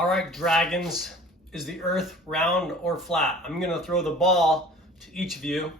All right, Dragons, is the earth round or flat? I'm gonna throw the ball to each of you,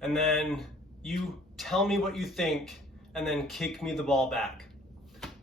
and then you tell me what you think, and then kick me the ball back.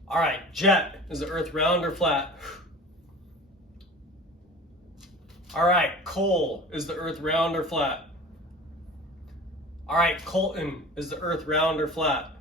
All right, Jet, is the earth round or flat? All right, Cole, is the earth round or flat? All right, Colton, is the earth round or flat?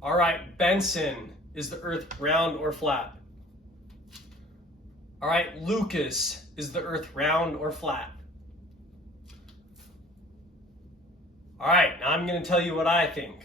All right, Benson, is the earth round or flat? All right, Lucas, is the earth round or flat? All right, now I'm going to tell you what I think.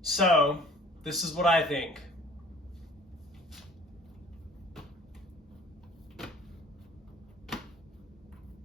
So, this is what I think.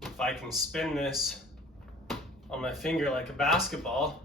If I can spin this on my finger like a basketball,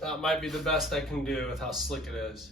that might be the best I can do with how slick it is.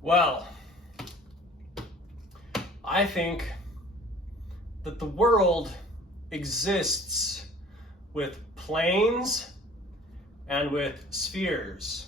Well, I think that the world exists with planes and with spheres.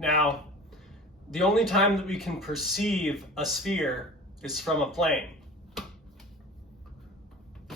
Now, the only time that we can perceive a sphere is from a plane,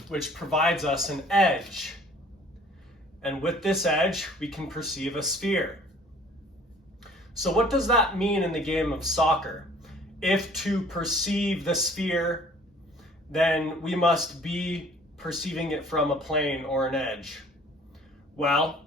which provides us an edge. And with this edge, we can perceive a sphere. So what does that mean in the game of soccer? If to perceive the sphere, then we must be perceiving it from a plane or an edge. Well,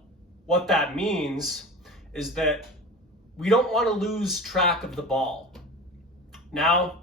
what that means is that we don't want to lose track of the ball. Now,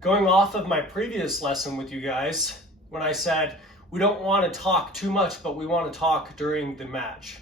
going off of my previous lesson with you guys, when I said we don't want to talk too much, but we want to talk during the match.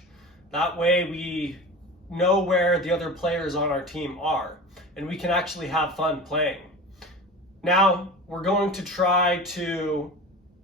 That way we know where the other players on our team are, and we can actually have fun playing. Now, we're going to try to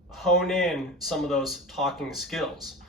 hone in some of those talking skills,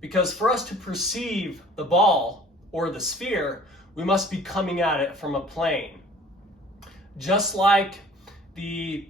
because for us to perceive the ball or the sphere, we must be coming at it from a plane. Just like the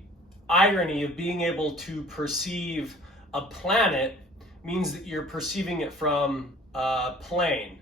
irony of being able to perceive a planet means that you're perceiving it from a plane,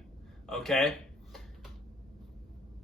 okay?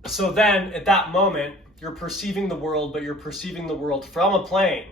So then, at that moment, you're perceiving the world, but you're perceiving the world from a plane.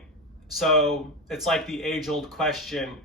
So it's like the age-old question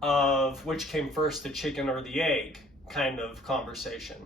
of which came first, the chicken or the egg kind of conversation.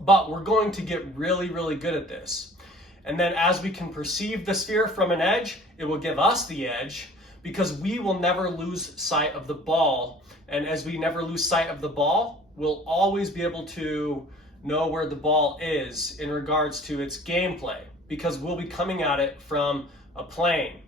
But we're going to get really, really good at this. And then as we can perceive the sphere from an edge, it will give us the edge, because we will never lose sight of the ball. And as we never lose sight of the ball, we'll always be able to know where the ball is in regards to its gameplay, because we'll be coming at it from a plane.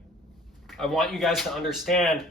I want you guys to understand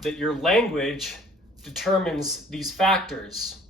that your language determines these factors.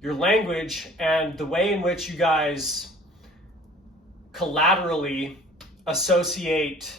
Your language and the way in which you guys collaterally associate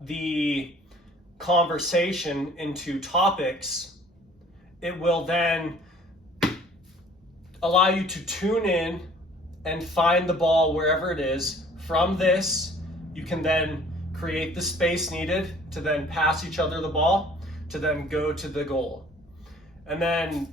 the conversation into topics, it will then allow you to tune in and find the ball wherever it is. From this, you can then create the space needed to then pass each other the ball, to then go to the goal. And then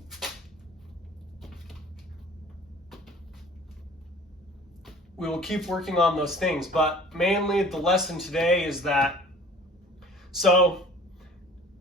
we will keep working on those things, but mainly the lesson today is that, so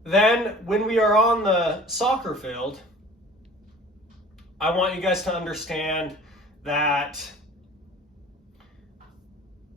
then when we are on the soccer field, I want you guys to understand that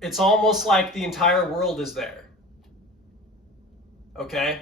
it's almost like the entire world is there, okay,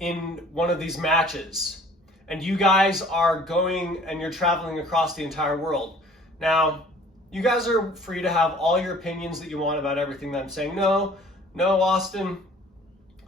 in one of these matches. And you guys are going and you're traveling across the entire world. Now, you guys are free to have all your opinions that you want about everything that I'm saying. No, Austin,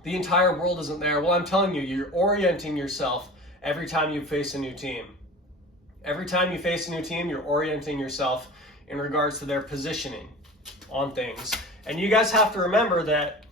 the entire world isn't there. Well, I'm telling you, you're orienting yourself every time you face a new team. Every time you face a new team, you're orienting yourself in regards to their positioning on things. And you guys have to remember that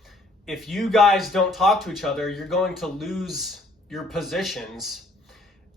if you guys don't talk to each other, you're going to lose your positions,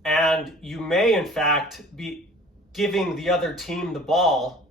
and you may in fact be giving the other team the ball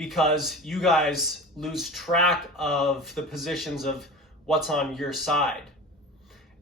because you guys lose track of the positions of what's on your side.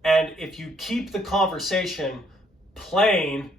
And if you keep the conversation playing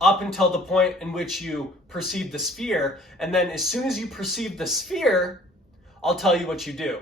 up until the point in which you perceive the sphere, and then as soon as you perceive the sphere, I'll tell you what you do.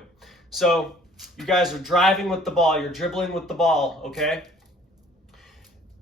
So you guys are driving with the ball, you're dribbling with the ball, okay?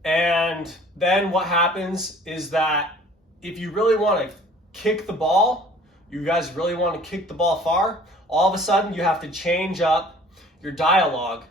And then what happens is that if you really want to kick the ball, you guys really want to kick the ball far, all of a sudden you have to change up your dialogue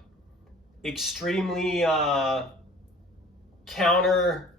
extremely counter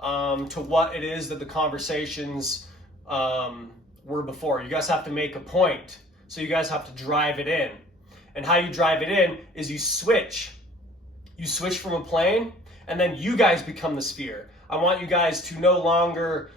to what it is that the conversations were before. You guys have to make a point. So you guys have to drive it in. And how you drive it in is you switch. You switch from a plane, and then you guys become the sphere. I want you guys to no longer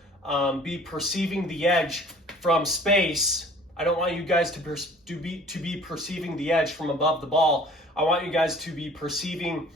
be perceiving the edge from space. I don't want you guys to be perceiving the edge from above the ball. I want you guys to be perceiving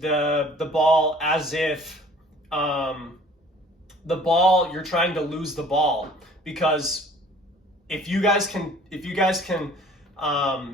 the ball as if the ball, you're trying to lose the ball, because if you guys can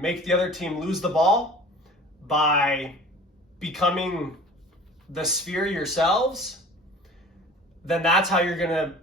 make the other team lose the ball by becoming the sphere yourselves, then that's how you're gonna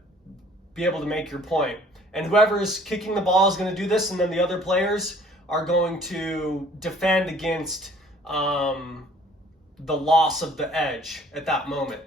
be able to make your point. And whoever's kicking the ball is going to do this, and then the other players are going to defend against the loss of the edge at that moment.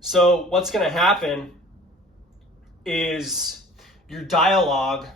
So what's going to happen is your dialogue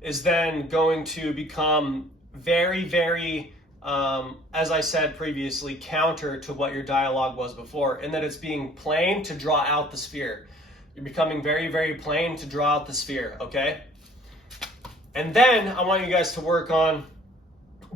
is then going to become very, very, as I said previously, counter to what your dialogue was before, and that it's being plain to draw out the sphere. You're becoming very, very plain to draw out the sphere, okay? And then I want you guys to work on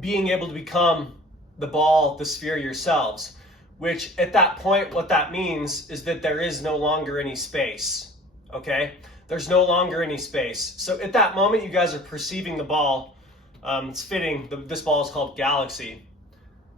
being able to become the ball, the sphere yourselves, which at that point, what that means is that there is no longer any space, okay? There's no longer any space. So at that moment, you guys are perceiving the ball. It's fitting, this ball is called Galaxy.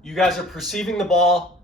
You guys are perceiving the ball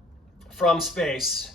from space.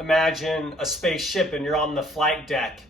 Imagine a spaceship and you're on the flight deck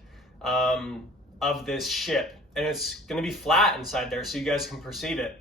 of this ship, and it's going to be flat inside there so you guys can perceive it.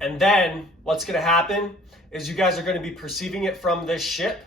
And then what's going to happen is you guys are going to be perceiving it from this ship,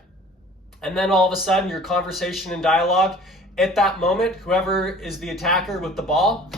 and then all of a sudden your conversation and dialogue at that moment, whoever is the attacker with the ball,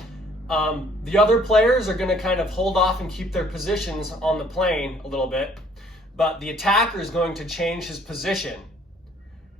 the other players are going to kind of hold off and keep their positions on the plane a little bit, but the attacker is going to change his position.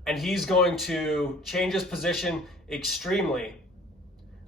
And he's going to change his position extremely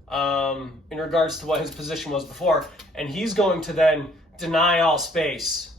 in regards to what his position was before. And he's going to then deny all space.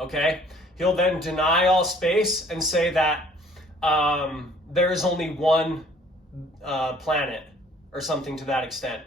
Okay? He'll then deny all space and say that there is only one planet or something to that extent.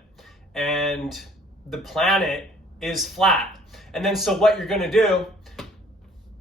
And the planet is flat. And then so what you're going to do,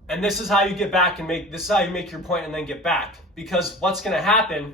and this is how you get back and this is how you make your point and then get back. Because what's going to happen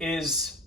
is,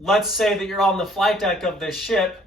let's say that you're on the flight deck of this ship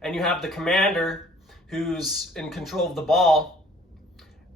and you have the commander who's in control of the ball,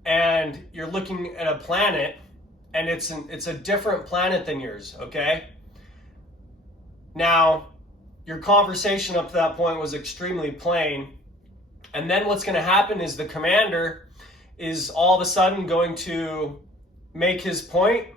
and you're looking at a planet, and it's a different planet than yours, okay? Now, your conversation up to that point was extremely plain, and then what's going to happen is the commander is all of a sudden going to make his point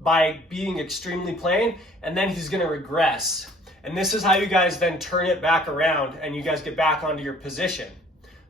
by being extremely plain, and then he's going to regress. And this is how you guys then turn it back around and you guys get back onto your position,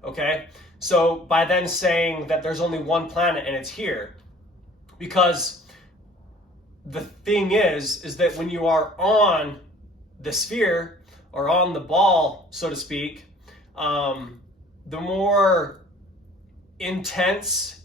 okay? So by then saying that there's only one planet and it's here, because the thing is that when you are on the sphere or on the ball, so to speak, the more intensely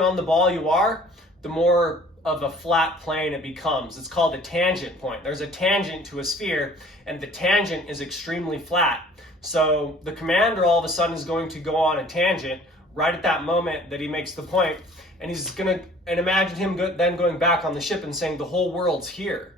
on the ball you are, the more of a flat plane it becomes. It's called a tangent point. There's a tangent to a sphere, and the tangent is extremely flat. So the commander all of a sudden is going to go on a tangent right at that moment that he makes the point, and he's gonna, and imagine him then going back on the ship and saying the whole world's here.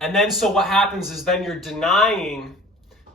And then so what happens is then you're denying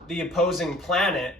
the opposing planet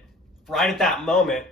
right at that moment,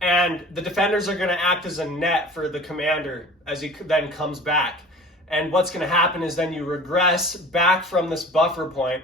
and the defenders are going to act as a net for the commander as he then comes back. And what's going to happen is then you regress back from this buffer point,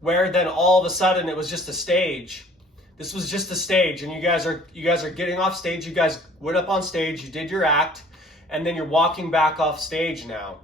where then all of a sudden it was just a stage. This was just a stage, and you guys are getting off stage. You guys went up on stage, you did your act, and then you're walking back off stage now.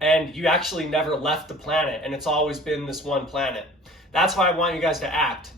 And you actually never left the planet, and it's always been this one planet. That's how I want you guys to act.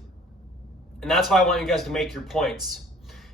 And that's why I want you guys to make your points.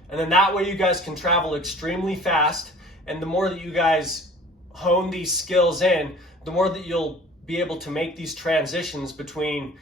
And then that way you guys can travel extremely fast, and the more that you guys hone these skills in, the more that you'll be able to make these transitions between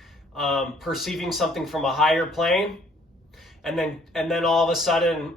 perceiving something from a higher plane, and then all of a sudden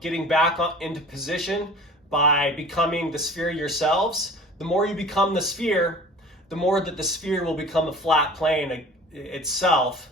getting back into position by becoming the sphere yourselves. The more you become the sphere, the more that the sphere will become a flat plane itself,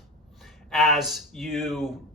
as you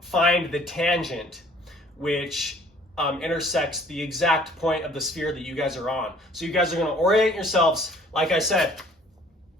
find the tangent which intersects the exact point of the sphere that you guys are on. So you guys are going to orient yourselves, like I said,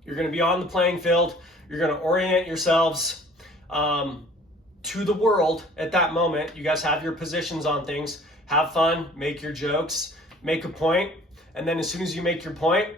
you're going to be on the playing field, you're going to orient yourselves to the world at that moment. You guys have your positions on things, have fun, make your jokes, make a point, and then as soon as you make your point,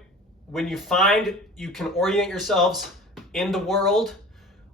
when you find you can orient yourselves in the world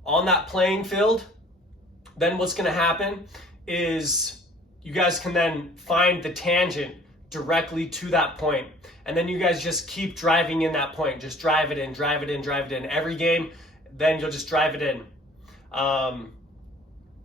on that playing field, then what's going to happen is you guys can then find the tangent directly to that point. And then you guys just keep driving in that point. Just drive it in, drive it in, drive it in. Every game, then you'll just drive it in.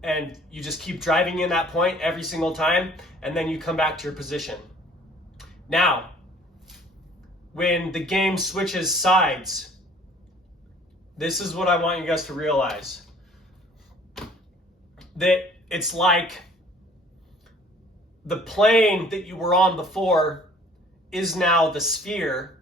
And you just keep driving in that point every single time, and then you come back to your position. Now, when the game switches sides, this is what I want you guys to realize. That it's like the plane that you were on before is now the sphere,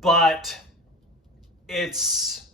but it's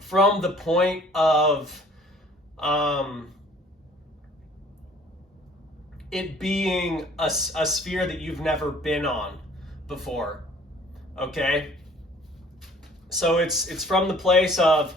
from the point of it being a sphere that you've never been on before, okay? So it's from the place of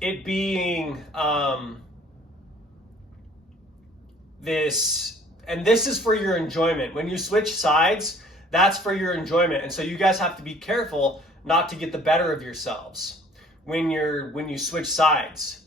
it being this, and this is for your enjoyment. When you switch sides, that's for your enjoyment. And so you guys have to be careful not to get the better of yourselves when you switch sides.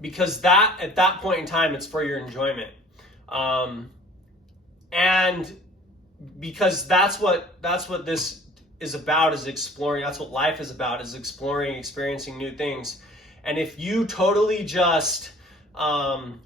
Because that at that point in time, it's for your enjoyment. And because that's what this is about, is exploring. That's what life is about, is exploring, experiencing new things. And if you totally just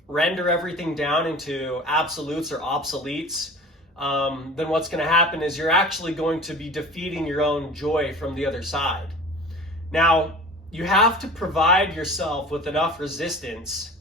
render everything down into absolutes or obsoletes, then what's going to happen is you're actually going to be defeating your own joy from the other side. Now, you have to provide yourself with enough resistance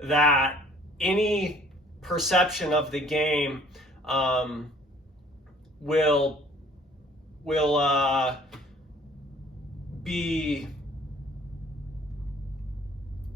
that any perception of the game will be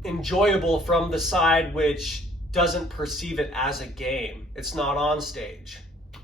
enjoyable from the side which doesn't perceive it as a game. It's not on stage,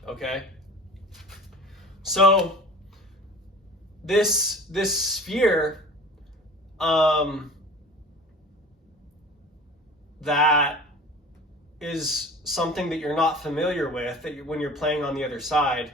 okay? So this sphere that is something that you're not familiar with, when you're playing on the other side,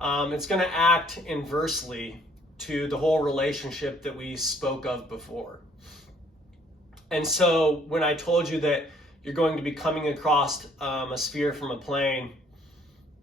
it's going to act inversely to the whole relationship that we spoke of before. And so when I told you that you're going to be coming across a sphere from a plane,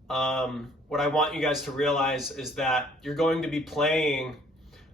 what I want you guys to realize is that you're going to be playing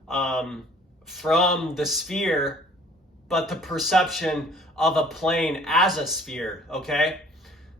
from the sphere, but the perception of a plane as a sphere, okay?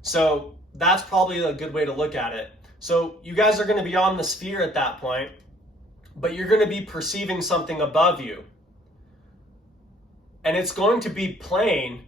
So that's probably a good way to look at it. So you guys are going to be on the sphere at that point, but you're going to be perceiving something above you. And it's going to be plane,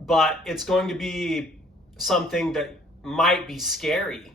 but it's going to be something that might be scary,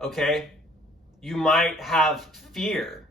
okay? You might have fear.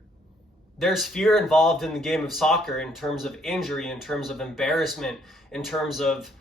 There's fear involved in the game of soccer in terms of injury, in terms of embarrassment, in terms of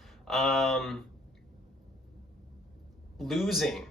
losing.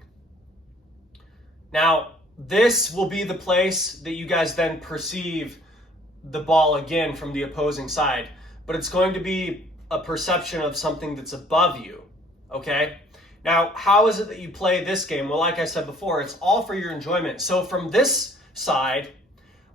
Now, this will be the place that you guys then perceive the ball again from the opposing side, but it's going to be a perception of something that's above you, okay? Now, how is it that you play this game? Well, like I said before, it's all for your enjoyment. So from this side,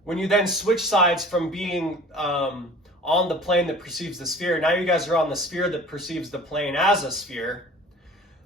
when you then switch sides from being on the plane that perceives the sphere, now you guys are on the sphere that perceives the plane as a sphere.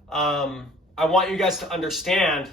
I want you guys to understand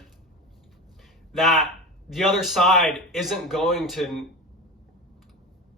that the other side isn't going to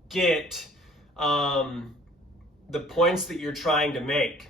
get the points that you're trying to make.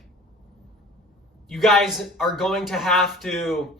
You guys are going to have to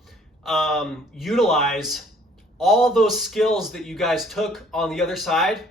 utilize all those skills that you guys took on the other side,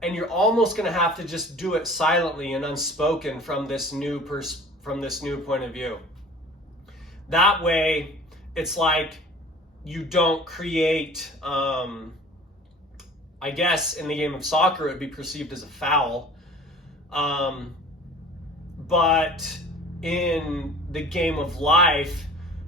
and you're almost going to have to just do it silently and unspoken from this new point of view. That way, it's like you don't create, I guess in the game of soccer, it would be perceived as a foul. But in the game of life,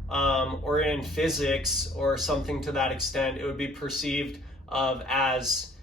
or in physics or something to that extent, it would be perceived of as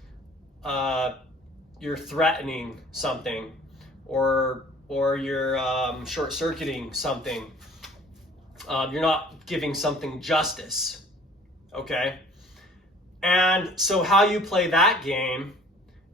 you're threatening something, or you're short-circuiting something. You're not giving something justice. Okay? And so how you play that game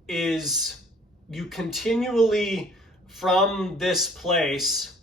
is you continually, from this place,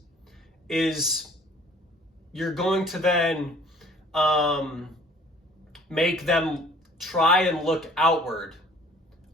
is you're going to then make them try and look outward.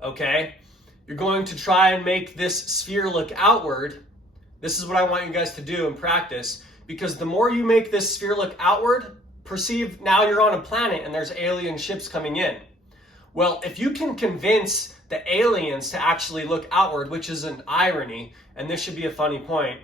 Okay? You're going to try and make this sphere look outward. This is what I want you guys to do in practice, because the more you make this sphere look outward, perceive now you're on a planet and there's alien ships coming in. Well, if you can convince the aliens to actually look outward, which is an irony, and this should be a funny point,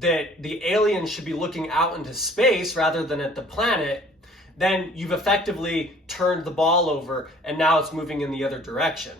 that the aliens should be looking out into space rather than at the planet, then you've effectively turned the ball over and now it's moving in the other direction.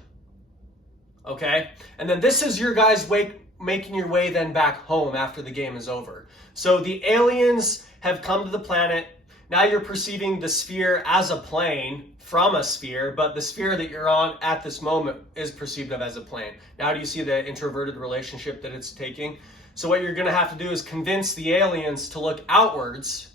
Okay? And then this is your guys making your way then back home after the game is over. So the aliens have come to the planet. Now you're perceiving the sphere as a plane from a sphere, but the sphere that you're on at this moment is perceived of as a plane. Now do you see the introverted relationship that it's taking? So what you're going to have to do is convince the aliens to look outwards.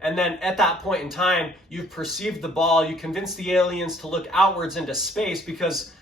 And then at that point in time, you've perceived the ball. You convince the aliens to look outwards into space, because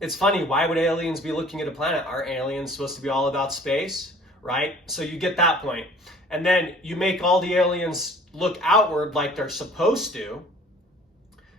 it's funny, why would aliens be looking at a planet? Aren't aliens supposed to be all about space, right? So you get that point. And then you make all the aliens look outward like they're supposed to,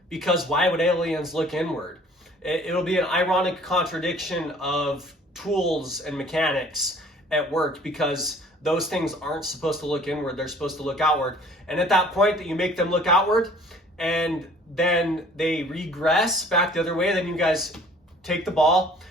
because why would aliens look inward? It'll be an ironic contradiction of tools and mechanics at work, because those things aren't supposed to look inward, they're supposed to look outward. And at that point that you make them look outward and then they regress back the other way, then you guys take the ball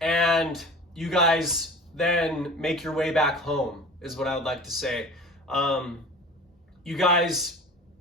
and you guys then make your way back home, is what I would like to say. You guys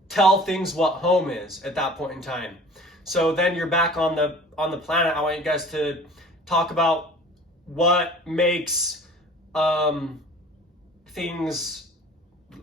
tell things what home is at that point in time. So then you're back on the planet. I want you guys to talk about what makes things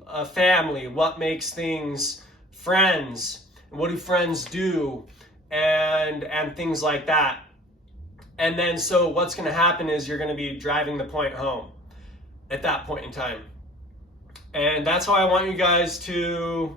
a family, what makes things friends, what do friends do, and things like that. And then so what's going to happen is you're going to be driving the point home at that point in time. And that's how I want you guys to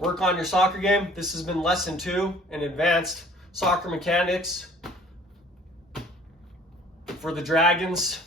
work on your soccer game. This has been lesson 2 in advanced soccer mechanics for the Dragons,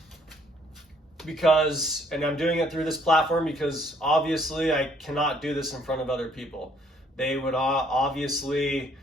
and I'm doing it through this platform because obviously I cannot do this in front of other people. They would obviously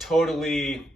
totally,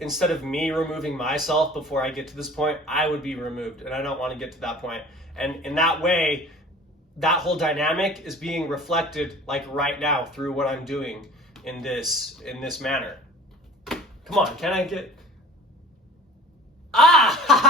instead of me removing myself before I get to this point, I would be removed, and I don't want to get to that point. And in that way, that whole dynamic is being reflected like right now through what I'm doing in this manner. Come on, can I get...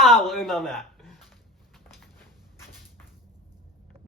We'll end on that.